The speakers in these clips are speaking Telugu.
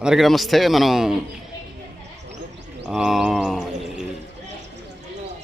అందరికీ నమస్తే. మనం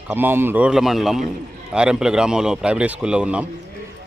ఖమ్మం రూరల్ మండలం ఆర్ఎంపల్లి గ్రామంలో ప్రైమరీ స్కూల్లో ఉన్నాం.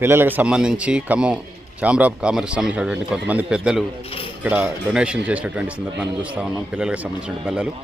పిల్లలకు సంబంధించి ఖమ్మం ఛాంబర్ ఆఫ్ కామర్స్కి సంబంధించినటువంటి కొంతమంది పెద్దలు ఇక్కడ డొనేషన్ చేసినటువంటి సందర్భాన్ని చూస్తూ ఉన్నాం. పిల్లలకు సంబంధించిన బల్లలు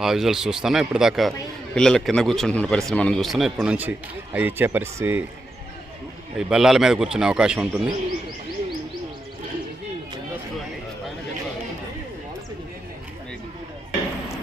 ఆ విజువల్స్ చూస్తున్నాం. ఇప్పుడు దాకా పిల్లల కింద కూర్చుంటున్న పరిస్థితి మనం చూస్తున్నాం. ఇప్పటి నుంచి అవి ఇచ్చే పరిస్థితి, ఈ బల్లాల మీద కూర్చునే అవకాశం ఉంటుంది.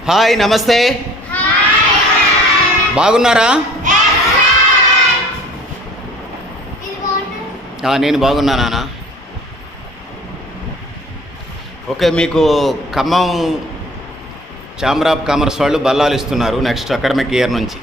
హాయ్, నమస్తే. బాగున్నారా? నేను బాగున్నా నాన్న. ఓకే, మీకు ఖమ్మం ఛాంబర్ ఆఫ్ కామర్స్ వాళ్ళు బల్లాలు ఇస్తున్నారు నెక్స్ట్ అకాడమిక్ ఇయర్ నుంచి.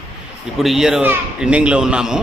ఇప్పుడు ఇయర్ ఎండింగ్లో ఉన్నాము.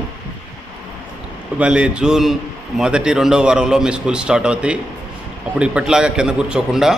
మళ్ళీ జూన్ మొదటి రెండవ వారంలో మీ స్కూల్ స్టార్ట్ అవుతాయి. అప్పుడు ఇప్పట్లాగా కింద కూర్చోకుండా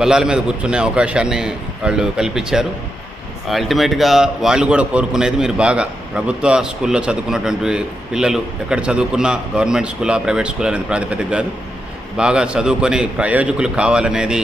బల్లాల మీద కూర్చునే అవకాశాన్ని వాళ్ళు కల్పించారు. అల్టిమేట్గా వాళ్ళు కూడా కోరుకునేది మీరు బాగా ప్రభుత్వ స్కూల్లో చదువుకున్నటువంటి పిల్లలు ఎక్కడ చదువుకున్నా గవర్నమెంట్ స్కూలా ప్రైవేట్ స్కూల్ అనేది ప్రాతిపదిక కాదు, బాగా చదువుకొని ప్రయోజకులు కావాలనేది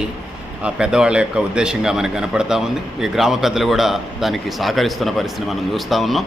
ఆ పెద్దవాళ్ళ యొక్క ఉద్దేశంగా మనకు కనపడతా ఉంది. ఈ గ్రామ పెద్దలు కూడా దానికి సహకరిస్తున్న పరిస్థితిని మనం చూస్తూ ఉన్నాం.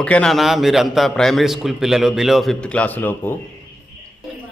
ఓకే నాన్న, మీరు అంతా ప్రైమరీ స్కూల్ పిల్లలు బిలో 5th క్లాసులోపు.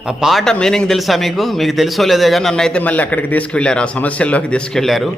ఆ పాట మీనింగ్ తెలుసా మీకు? మీకు తెలుసో లేదో కానీ నన్ను అయితే మళ్ళీ అక్కడికి తీసుకెళ్ళారు, ఆ సమస్యల్లోకి తీసుకెళ్ళారు.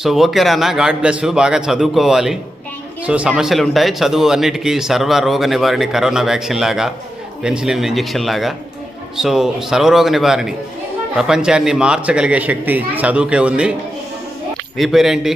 సో ఓకే నాన్న, గాడ్ బ్లెస్ యూ. బాగా చదువుకోవాలి. సో సమస్యలు ఉంటాయి, చదువు అన్నిటికీ సర్వరోగ నివారణ, కరోనా వ్యాక్సిన్ లాగా, పెన్సిలిన్ ఇంజెక్షన్ లాగా. సో సర్వరోగ నివారణ, ప్రపంచాన్ని మార్చగలిగే శక్తి చదువుకే ఉంది. నీ పేరేంటి?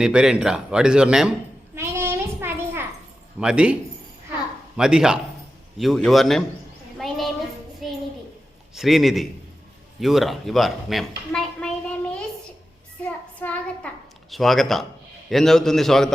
నీ పేరేంట్రా? What is your name? Madiha. Your name? Srinidhi. Your name? Swagata. ఏం చదువుతుంది స్వాగత?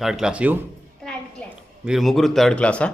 Third class. మీరు ముగ్గురు థర్డ్ క్లాసా?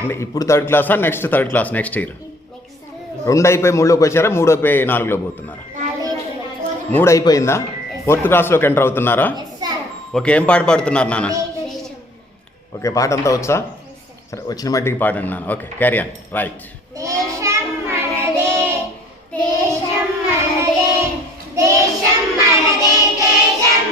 అంటే ఇప్పుడు థర్డ్ క్లాసా, next third class next year? 2 అయిపోయి 3లోకి వచ్చారా? 3 అయిపోయి 4లో పోతున్నారా? 3 అయిపోయిందా? 4th క్లాస్లోకి ఎంటర్ అవుతున్నారా? ఓకే, ఏం పాట పాడుతున్నారు నాన్న? ఓకే, పాట అంతా వచ్చా? సరే, వచ్చిన మట్టికి పాడండి నాన్న. Okay, carry on. రైట్.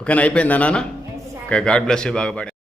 ఓకేనా, అయిపోయిందా నాన్న? Okay, God bless you. బాగా పాడారు.